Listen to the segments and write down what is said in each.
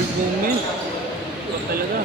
Ball movement. Talaga.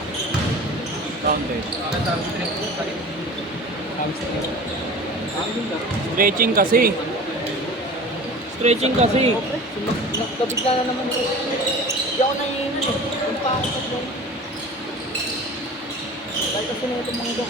Counted. Stretching kasi. Stretching kasi. Nakabigla na naman ito. Hindi ako naiinit. Yung pa ako sa doon. Dahil kasi na itong mangga.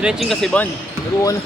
Stretching kasi ban. Naruan na.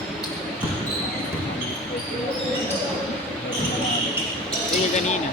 Sige kanina.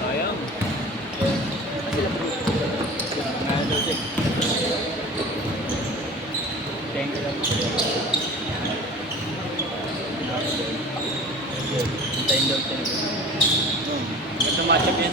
Sayang. Thank you. Ganda matchup yan.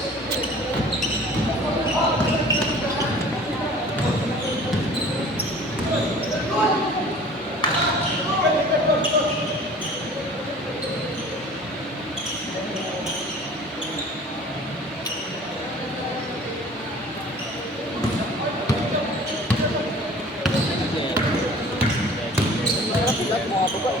Lahat mga babae.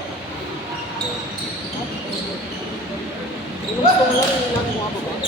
Yung gusto mo lang yung lahat mga babae.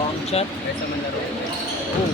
Pang shot. Kaysa man laro. Oh.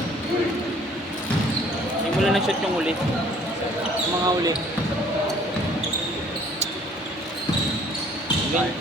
Simula na shot yung uli. Yung mga uli.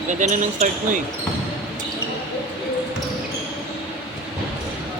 Ganda na ng start mo eh.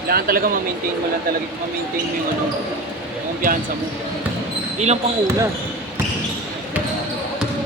Kailangan talaga ma-maintain mo lang talaga. Ma-maintain mo yung ano. Yung kumpiyansa mo. Hindi lang pang una.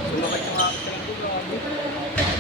Sumakit yung acting ko.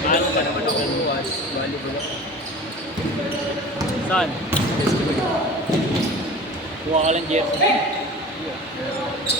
Ano ka naman ako? Buwas. Volleyball ako. Saan? Kuha ka lang jersey.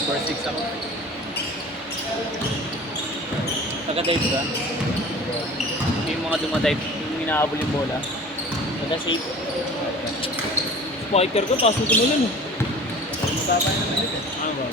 For 6 ako. Taga-dive ka? Yung mga dumadive, yung inaabol yung bola. Taga-safe. Spiker ko, tapos na tumulan eh. Mababa na naman yun eh. Ano ba?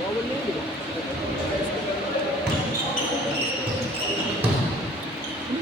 Bawal na yun, di ba?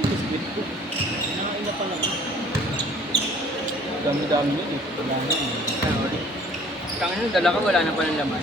Biscuit ko. Nakain na pala. Dami-dami yun eh. Wala na eh. Kangin dala ka, wala na pa ng laman.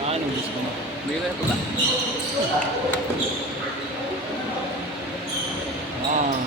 Ano, gusto mo? Bigyan ko ba? Ah.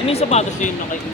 Ano yung sapatos yun nakaitim?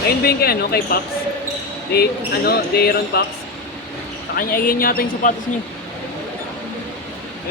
Ayun ba yung kay ano, kay Pax? Dayron Pax? Sa kanya, ayun yata yung sapatos niya.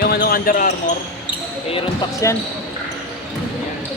Yung ano, Under Armour. Dayron Pax yan.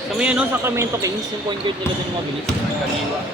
Sa may ano, Sacramento Kings, yung point guard nila din mabilis. Kagiwa.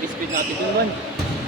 Biscuit natin dun man.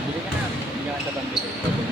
Bili ka na. Bili ka sa bangkit.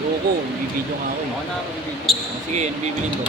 Loko, bibidyo nga ako eh. Ako na ako bibili. Sige, ano bibilin ko?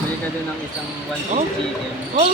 Bili ka doon ng isang 1 Oh? chicken. Oh!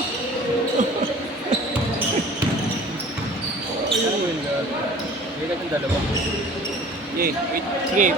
yung dalawa. Sige, wait. Sige.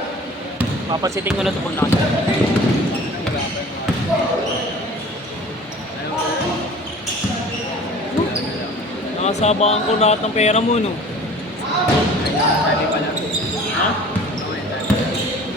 Papansitin ko na ito kung nakasya. Wala pa. Ano mo? Nakasabaan ko lahat ng pera mo, no? Dali pa lang. Ha? Okay,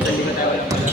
dali ba tayo walang pala?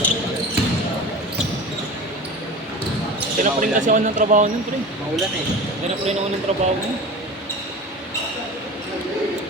Tinap rin kasi ako ng trabaho nun, pre. Maulan eh. Tinap rin ako ng trabaho nun.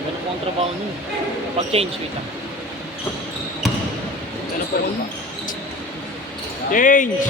Ganun po ang trabaho nun. Pag-change, wait lang. Ganun po nun. Change!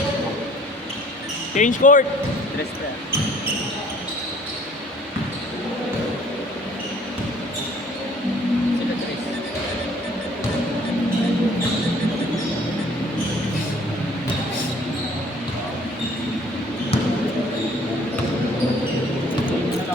Change court! Dress pa yan. Sila dress.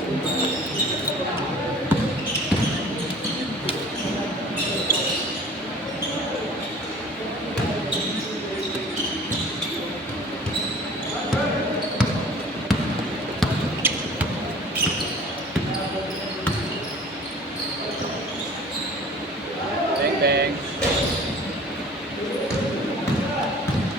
Bang bang.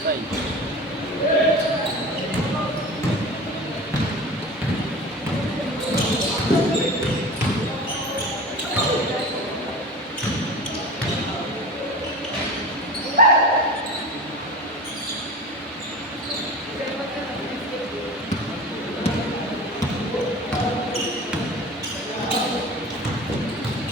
Tay.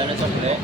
Lalo sa ple.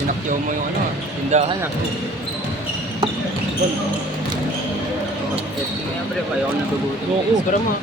Pinakyaw mo yung ano, tindahan ah. Testing mo yan pre, ayaw ko nagugutom. Oo. Para mo.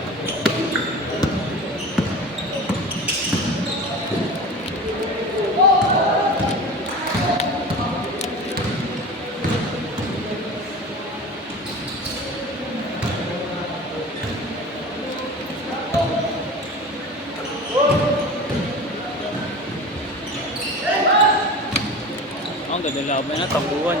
Ang ganda laban na, takbuhan.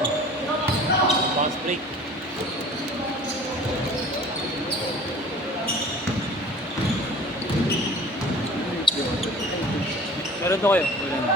Fast break. Meron to kayo? Wala na.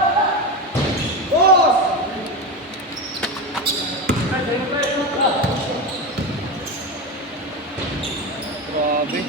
Grabe.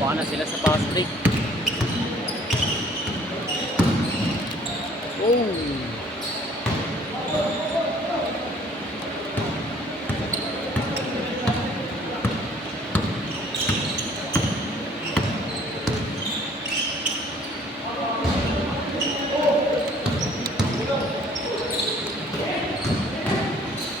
Baka na sila sa fast break. Oh!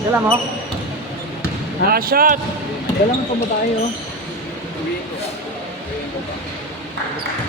Dala mo? Last shot! Dala mo pambabae, oh.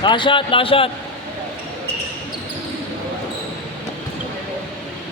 Last shot! Last shot!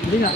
Hindi na.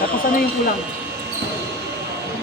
Tapos ano yung kulang?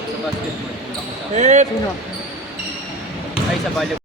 Sa basketball, kulang sa... Hip! Sino? Ay, sa volleyball.